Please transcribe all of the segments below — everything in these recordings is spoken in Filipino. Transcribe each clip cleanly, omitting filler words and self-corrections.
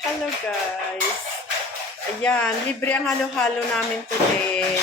Hello guys. Ayan, libre ang halo-halo namin today.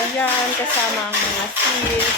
Ayan, kasama ang mga sis.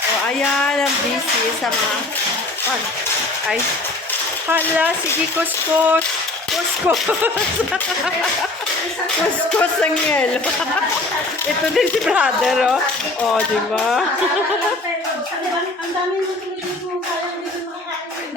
O, ayan, ang busy sa mga... Ay, hala, sige, kuskus. Kuskus. Kuskus ang yelo. Ito din si brother, oh. O, diba? Ang dami mo dito kaya dito makakain.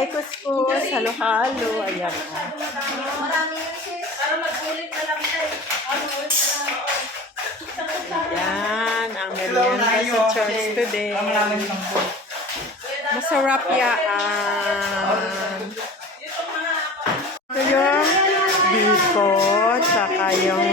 Ay, kuskus, halo-halo. Ayan. Marami yan sis. Para mag-ulit na lang tayo. Ayan, ang merienda sa church today. Masarap yaan. Ito yung biko, tsaka yung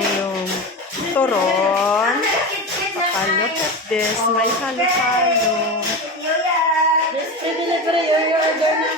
turon. Saka look at this, may halo-halo. Delivery, your order na.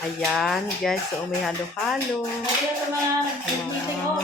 Ayan, guys, so may halo-halo. Kaya sa mga meeting mo,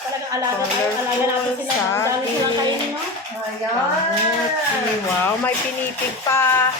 talagang alaga tayo. Alaga natin sila. Ang dami silang kainin mo. Wow, may pinipig pa.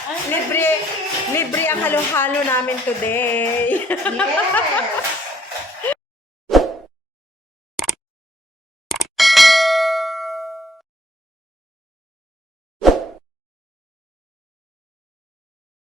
Libre ang halo-halo namin today. Yes.